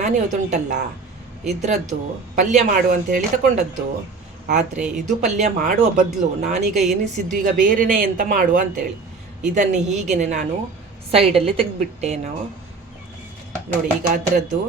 ನಾನು ಇವತ್ತುಂಟಲ್ಲ ಇದರದ್ದು ಪಲ್ಯ ಮಾಡು ಅಂತ ಹೇಳಿ ತಗೊಂಡದ್ದು. ಆದರೆ ಇದು ಪಲ್ಯ ಮಾಡುವ ಬದಲು ನಾನೀಗ ಎನಿಸಿದ್ದು ಈಗ ಬೇರೆನೇ ಎಂತ ಮಾಡುವ ಅಂತೇಳಿ ಇದನ್ನು ಹೀಗೇ ನಾನು ಸೈಡಲ್ಲಿ ತೆಗೆದುಬಿಟ್ಟೇನೋ ನೋಡಿ. ಈಗ ಅದರದ್ದು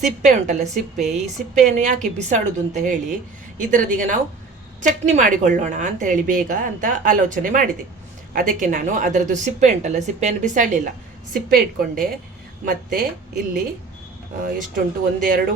ಸಿಪ್ಪೆ ಉಂಟಲ್ಲ, ಸಿಪ್ಪೆ, ಈ ಸಿಪ್ಪೆಯನ್ನು ಯಾಕೆ ಬಿಸಾಡೋದು ಅಂತ ಹೇಳಿ ಇದರದೀಗ ನಾವು ಚಟ್ನಿ ಮಾಡಿಕೊಳ್ಳೋಣ ಅಂತ ಹೇಳಿ ಬೇಗ ಅಂತ ಆಲೋಚನೆ ಮಾಡಿದೆ. ಅದಕ್ಕೆ ನಾನು ಅದರದ್ದು ಸಿಪ್ಪೆ ಉಂಟಲ್ಲ, ಸಿಪ್ಪೆಯನ್ನು ಬಿಸಾಡಲಿಲ್ಲ, ಸಿಪ್ಪೆ ಇಟ್ಕೊಂಡೆ. ಮತ್ತು ಇಲ್ಲಿ ಎಷ್ಟುಂಟು, 1 2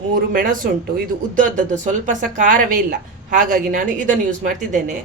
3 ಮೆಣಸುಂಟು. ಇದು ಉದ್ದದ್ದು, ಸ್ವಲ್ಪ ಸಹ ಖಾರವೇ ಇಲ್ಲ, ಹಾಗಾಗಿ ನಾನು ಇದನ್ನು ಯೂಸ್ ಮಾಡ್ತಿದ್ದೇನೆ.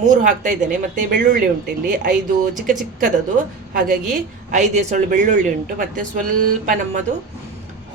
3 ಹಾಕ್ತಾ ಇದ್ದೇನೆ. ಮತ್ತು ಬೆಳ್ಳುಳ್ಳಿ ಉಂಟು ಇಲ್ಲಿ 5 ಚಿಕ್ಕದದು, ಹಾಗಾಗಿ 5 ಎಸಳು ಬೆಳ್ಳುಳ್ಳಿ ಉಂಟು. ಮತ್ತು ಸ್ವಲ್ಪ ನಮ್ಮದು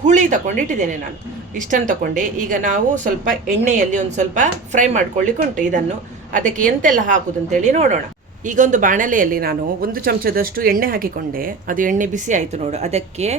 ಹುಳಿ ತಗೊಂಡಿಟ್ಟಿದ್ದೇನೆ ನಾನು, ಇಷ್ಟನ್ನು ತಗೊಂಡೆ. ಈಗ ನಾವು ಸ್ವಲ್ಪ ಎಣ್ಣೆಯಲ್ಲಿ ಒಂದು ಸ್ವಲ್ಪ ಫ್ರೈ ಮಾಡ್ಕೊಳ್ಳಿಕ್ಕೆ ಉಂಟು ಇದನ್ನು. ಅದಕ್ಕೆ ಎಂತೆಲ್ಲ ಹಾಕುದು ಅಂತೇಳಿ ನೋಡೋಣ. ಈಗ ಒಂದು ಬಾಣಲೆಯಲ್ಲಿ ನಾನು 1 ಚಮಚದಷ್ಟು ಎಣ್ಣೆ ಹಾಕಿಕೊಂಡೆ. ಅದು ಎಣ್ಣೆ ಬಿಸಿ ಆಯಿತು ನೋಡು. ಅದಕ್ಕೆ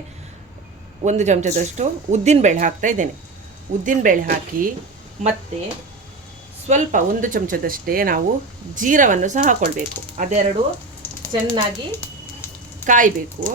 1 ಚಮಚದಷ್ಟು ಉದ್ದಿನಬೇಳೆ ಹಾಕ್ತಾ ಇದ್ದೇನೆ. ಉದ್ದಿನಬೇಳೆ ಹಾಕಿ ಮತ್ತು ಸ್ವಲ್ಪ 1 ಚಮಚದಷ್ಟೇ ನಾವು ಜೀರವನ್ನು ಸಹ ಹಾಕ್ಕೊಳ್ಬೇಕು. ಅದೆರಡು ಚೆನ್ನಾಗಿ ಕಾಯಬೇಕು.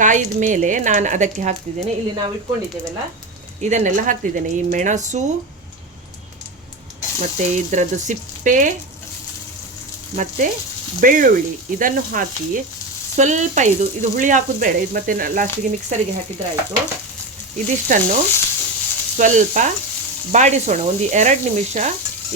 ಕಾಯಿದ ಮೇಲೆ ನಾನು ಅದಕ್ಕೆ ಹಾಕ್ತಿದ್ದೇನೆ, ಇಲ್ಲಿ ನಾವು ಇಟ್ಕೊಂಡಿದ್ದೇವಲ್ಲ ಇದನ್ನೆಲ್ಲ ಹಾಕ್ತಿದ್ದೇನೆ. ಈ ಮೆಣಸು ಮತ್ತು ಇದರದ್ದು ಸಿಪ್ಪೆ ಮತ್ತು ಬೆಳ್ಳುಳ್ಳಿ ಇದನ್ನು ಹಾಕಿ ಸ್ವಲ್ಪ ಇದು ಹುಳಿ ಹಾಕೋದು ಬೇಡ, ಇದು ಮತ್ತೆ ಲಾಸ್ಟಿಗೆ ಮಿಕ್ಸರಿಗೆ ಹಾಕಿದರೆ ಆಯಿತು. ಇದಿಷ್ಟನ್ನು ಸ್ವಲ್ಪ ಬಾಡಿಸೋಣ. 1-2 ನಿಮಿಷ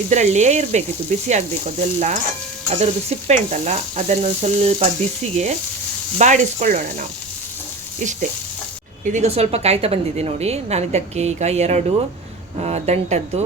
ಇದರಲ್ಲೇ ಇರಬೇಕಿತ್ತು, ಬಿಸಿ ಆಗಬೇಕು ಅದೆಲ್ಲ. ಅದರದ್ದು ಸಿಪ್ಪೆ ಉಂಟಲ್ಲ ಅದನ್ನು ಸ್ವಲ್ಪ ಬಿಸಿಗೆ ಬಾಡಿಸ್ಕೊಳ್ಳೋಣ ನಾವು, ಇಷ್ಟೇ. ಇದೀಗ ಸ್ವಲ್ಪ ಕಾಯ್ತಾ ಬಂದಿದೆ ನೋಡಿ. ನಾನು ಇದಕ್ಕೆ ಈಗ 2 ದಂಟದ್ದು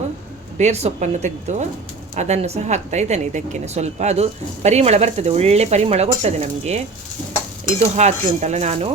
ಬೇರು ಸೊಪ್ಪನ್ನು ತೆಗೆದು ಅದನ್ನು ಸಹ ಹಾಕ್ತಾ ಇದ್ದೇನೆ. ಇದಕ್ಕೆ ಸ್ವಲ್ಪ ಅದು ಪರಿಮಳ ಬರ್ತದೆ, ಒಳ್ಳೆ ಪರಿಮಳ ಕೊಡ್ತದೆ ನಮಗೆ. ಇದು ಹಾಕಿ ಉಂಟಲ್ಲ ನಾನು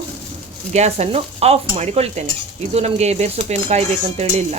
ಗ್ಯಾಸನ್ನು ಆಫ್ ಮಾಡಿಕೊಳ್ತೇನೆ. ಇದು ನಮಗೆ ಬೇರು ಸೊಪ್ಪೇನು ಕಾಯಬೇಕಂತ ಹೇಳಿಲ್ಲ,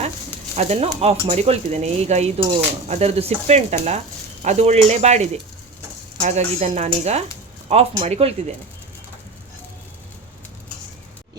ಅದನ್ನು ಆಫ್ ಮಾಡಿಕೊಳ್ತಿದ್ದೇನೆ. ಈಗ ಇದು ಅದರದ್ದು ಸಿಪ್ಪೆ ಉಂಟಲ್ಲ ಅದು ಒಳ್ಳೆ ಬಾಡಿದೆ, ಹಾಗಾಗಿ ಇದನ್ನು ನಾನೀಗ ಆಫ್ ಮಾಡಿಕೊಳ್ತಿದ್ದೇನೆ.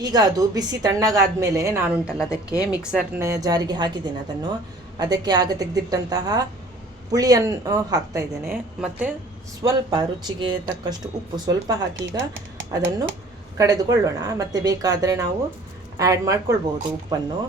ಈಗ ಅದು ಬಿಸಿ ತಣ್ಣಗಾದಮೇಲೆ ನಾನುಂಟಲ್ಲ ಅದಕ್ಕೆ ಮಿಕ್ಸರ್ನ ಜಾರಿಗೆ ಹಾಕಿದ್ದೇನೆ ಅದನ್ನು. ಅದಕ್ಕೆ ಆಗ ತೆಗೆದಿಟ್ಟಂತಹ ಪುಳಿಯನ್ನು ಹಾಕ್ತಾ ಇದ್ದೇನೆ. ಮತ್ತು ಸ್ವಲ್ಪ ರುಚಿಗೆ ತಕ್ಕಷ್ಟು ಉಪ್ಪು ಸ್ವಲ್ಪ ಹಾಕಿ ಈಗ ಅದನ್ನು ಕಡೆದುಕೊಳ್ಳೋಣ. ಮತ್ತು ಬೇಕಾದರೆ ನಾವು ಆ್ಯಡ್ ಮಾಡ್ಕೊಳ್ಬೋದು ಉಪ್ಪನ್ನು.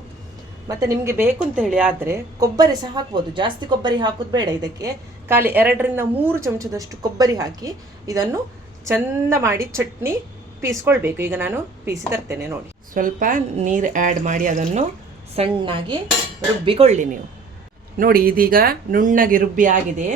ಮತ್ತು ನಿಮಗೆ ಬೇಕು ಅಂತ ಹೇಳಿ ಆದರೆ ಕೊಬ್ಬರಿ ಸಹ ಹಾಕ್ಬೋದು. ಜಾಸ್ತಿ ಕೊಬ್ಬರಿ ಹಾಕೋದು ಬೇಡ ಇದಕ್ಕೆ, ಖಾಲಿ 2-3 ಚಮಚದಷ್ಟು ಕೊಬ್ಬರಿ ಹಾಕಿ ಇದನ್ನು ಚೆಂದ ಮಾಡಿ ಚಟ್ನಿ ಪೀಸ್ಕೊಳ್ಬೇಕು. ಈಗ ನಾನು ಪೀಸಿ ತರ್ತೇನೆ ನೋಡಿ. ಸ್ವಲ್ಪ ನೀರು ಆ್ಯಡ್ ಮಾಡಿ ಅದನ್ನು ಸಣ್ಣಾಗಿ ರುಬ್ಬಿಕೊಳ್ಳಿ ನೀವು ನೋಡಿ. ಇದೀಗ ನುಣ್ಣಗೆ ರುಬ್ಬಿ ಆಗಿದೆ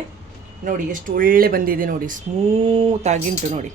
ನೋಡಿ, ಎಷ್ಟು ಒಳ್ಳೆ ಬಂದಿದೆ ನೋಡಿ, ಸ್ಮೂತಾಗಿಂಟು ನೋಡಿ.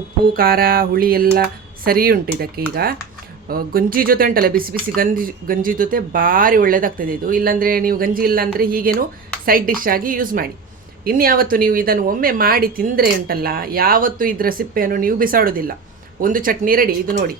ಉಪ್ಪು ಖಾರ ಹುಳಿ ಎಲ್ಲ ಸರಿ ಉಂಟು ಇದಕ್ಕೆ. ಈಗ ಗಂಜಿ ಜೊತೆ ಉಂಟಲ್ಲ, ಬಿಸಿ ಬಿಸಿ ಗಂಜಿ ಜೊತೆ ಭಾರಿ ಒಳ್ಳೆಯದಾಗ್ತದೆ ಇದು. ಇಲ್ಲಾಂದರೆ ನೀವು ಗಂಜಿ ಇಲ್ಲಾಂದರೆ ಹೀಗೇನು ಸೈಡ್ ಡಿಶ್ ಆಗಿ ಯೂಸ್ ಮಾಡಿ. ಇನ್ಯಾವತ್ತು ನೀವು ಇದನ್ನು ಒಮ್ಮೆ ಮಾಡಿ ತಿಂದರೆ ಉಂಟಲ್ಲ, ಯಾವತ್ತೂ ಇದರ ಸಿಪ್ಪೆಯನ್ನು ನೀವು ಬಿಸಾಡೋದಿಲ್ಲ. ಒಂದು ಚಟ್ನಿ ರೆಡಿ. ಇದು ನೋಡಿ,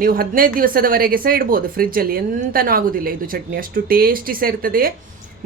ನೀವು 15 ದಿವಸದವರೆಗೆ ಸಹ ಇಡ್ಬೋದು ಫ್ರಿಜ್ಜಲ್ಲಿ, ಎಂತನೂ ಆಗೋದಿಲ್ಲ. ಇದು ಚಟ್ನಿ ಅಷ್ಟು ಟೇಸ್ಟಿ ಸಹ ಇರ್ತದೆ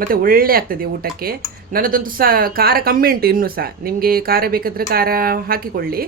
ಮತ್ತು ಒಳ್ಳೆ ಆಗ್ತದೆ ಊಟಕ್ಕೆ. ನನ್ನದಂತೂ ಸಹ ಖಾರ ಕಮ್ಮಿ ಉಂಟು ಇನ್ನೂ ಸಹ. ನಿಮಗೆ ಖಾರ ಬೇಕಾದರೆ ಖಾರ ಹಾಕಿಕೊಳ್ಳಿ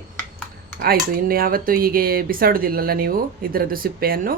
ಆಯಿತು. ಇನ್ನು ಯಾವತ್ತೂ ಹೀಗೆ ಬಿಸಾಡೋದಿಲ್ಲಲ್ಲ ನೀವು ಇದರದ್ದು ಸಿಪ್ಪೆಯನ್ನು.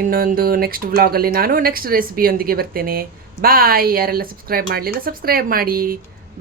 ಇನ್ನೊಂದು ನೆಕ್ಸ್ಟ್ ವ್ಲಾಗಲ್ಲಿ ನಾನು ನೆಕ್ಸ್ಟ್ ರೆಸಿಪಿಯೊಂದಿಗೆ ಬರ್ತೇನೆ. ಬಾಯ್. ಯಾರೆಲ್ಲ ಸಬ್ಸ್ಕ್ರೈಬ್ ಮಾಡಲಿಲ್ಲ ಸಬ್ಸ್ಕ್ರೈಬ್ ಮಾಡಿ.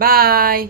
ಬಾಯ್.